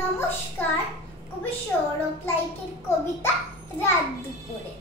নমস্কার, কবি সৌরভ লাইকের কবিতা রাত দুপুরে।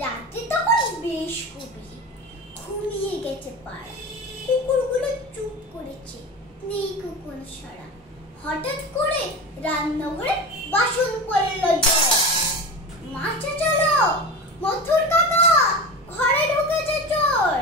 রাতে তখন বেশ গভীর, ঘুমিয়ে গেছে পাড়া, কুকুরগুলো চুপ করেছে, নেই কুকুর সারা। হঠাৎ করে রান্নাঘরে বাসন পড়ল জল। মা চেঁচালো, মথুর কাকা, ঘরে ঢুকেছে চোর।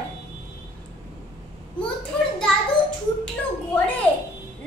মথুর দাদু ছুটলো ঘরে,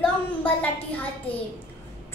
লম্বা লাঠি হাতে,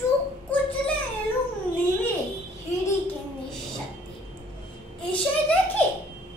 চোখ কুচলে এলো নেমে হেরিকেনের সাথে। এসে দেখে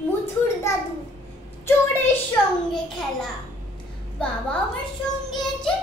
মথুর দাদু চোরের সঙ্গে খেলা। বাবা আমার সঙ্গে আছে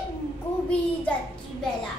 গভীর রাত্রি বেলা।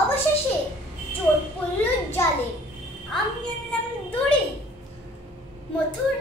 অবশেষে চোর পড়ল জালে, আমি আনলাম দড়ি। মথুর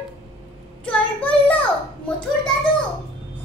চোর বলল, মথুর দাদু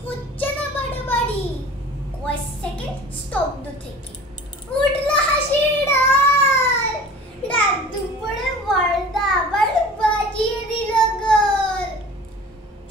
হচ্ছে না বাড়াবাড়ি। কয়েক সেকেন্ড স্তব্ধ থেকে উঠল হাসির ঢাল। রাত দুপুরে বড়দা আবার বাজিয়ে দিল গোল।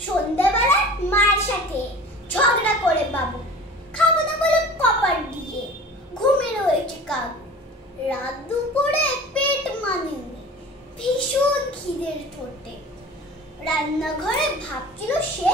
সন্ধ্যাবেলা মায়ের সাথে ঝগড়া করে বাবু, খাবো না বলে কপার দিয়ে ঘুমে রয়েছে কাবু। রাত দুপুরে পেট মানেনি, ভীষণ খিদের ঠোঁটে। রান্নাঘরে ভাবছিল সে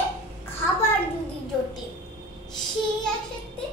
খাবার যদি জোটে। সেই আশাতে